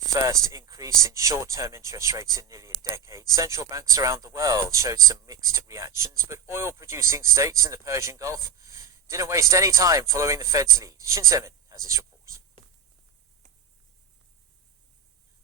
First increase in short-term interest rates in nearly a decade. Central banks around the world showed some mixed reactions, but oil-producing states in the Persian Gulf didn't waste any time following the Fed's lead. Shin Se-min has this report.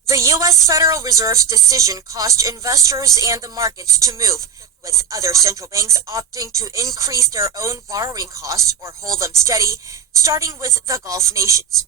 The U.S. Federal Reserve's decision caused investors and the markets to move, with other central banks opting to increase their own borrowing costs or hold them steady, starting with the Gulf nations.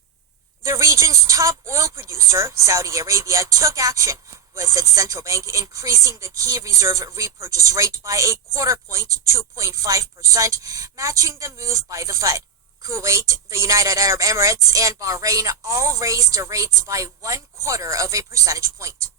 The region's top oil producer, Saudi Arabia, took action, with its central bank increasing the key reserve repurchase rate by a quarter point, 2.5%, matching the move by the Fed. Kuwait, the United Arab Emirates, and Bahrain all raised the rates by 0.25 percentage point.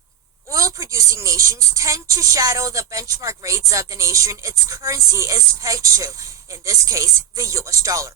Oil-producing nations tend to shadow the benchmark rates of the nation its currency is pegged to, in this case, the U.S. dollar.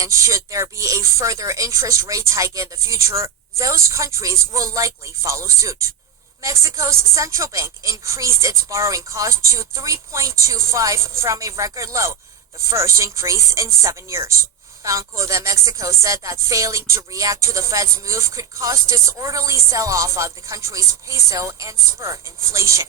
And should there be a further interest rate hike in the future, those countries will likely follow suit. Mexico's central bank increased its borrowing cost to 3.25 from a record low, the first increase in 7 years. Banco de Mexico said that failing to react to the Fed's move could cause disorderly sell-off of the country's peso and spur inflation.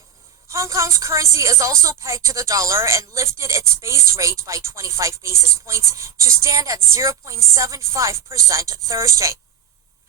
Hong Kong's currency is also pegged to the dollar and lifted its base rate by 25 basis points to stand at 0.75% Thursday.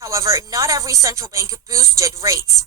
However, not every central bank boosted rates.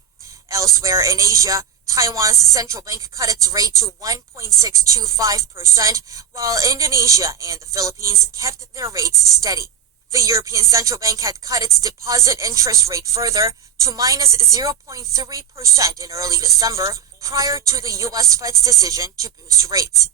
Elsewhere in Asia, Taiwan's central bank cut its rate to 1.625%, while Indonesia and the Philippines kept their rates steady. The European Central Bank had cut its deposit interest rate further to minus 0.3% in early December, prior to the U.S. Fed's decision to boost rates.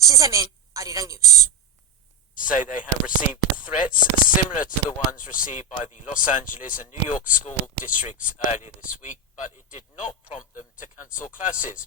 Shin Se-min, Arirang News. Say they have received threats similar to the ones received by the Los Angeles and New York school districts earlier this week, but it did not prompt them to cancel classes.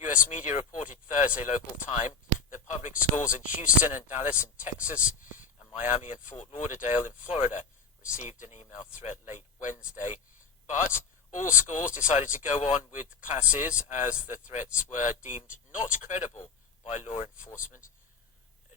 U.S. media reported Thursday local time that public schools in Houston and Dallas in Texas and Miami and Fort Lauderdale in Florida received an email threat late Wednesday, but all schools decided to go on with classes as the threats were deemed not credible by law enforcement.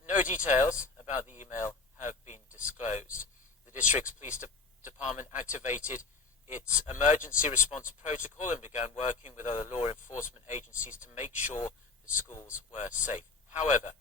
No details about the email have been disclosed. The district's police department activated its emergency response protocol and began working with other law enforcement agencies to make sure the schools were safe. However,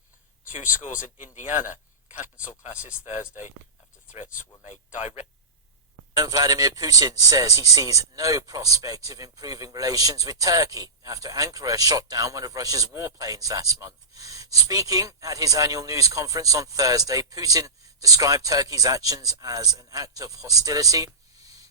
2 schools in Indiana canceled classes Thursday after threats were made direct. Vladimir Putin says he sees no prospect of improving relations with Turkey after Ankara shot down one of Russia's warplanes last month. Speaking at his annual news conference on Thursday, Putin described Turkey's actions as an act of hostility,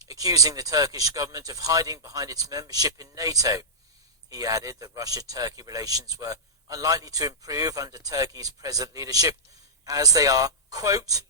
accusing the Turkish government of hiding behind its membership in NATO. He added that Russia-Turkey relations were unlikely to improve under Turkey's present leadership, as they are, quote,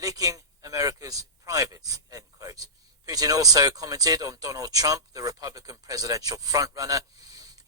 licking America's privates, end quote. Putin also commented on Donald Trump, the Republican presidential frontrunner.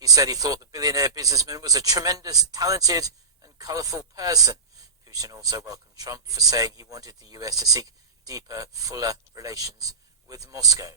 He said he thought the billionaire businessman was a tremendous, talented and colourful person. Putin also welcomed Trump for saying he wanted the US to seek deeper, fuller relations with Moscow.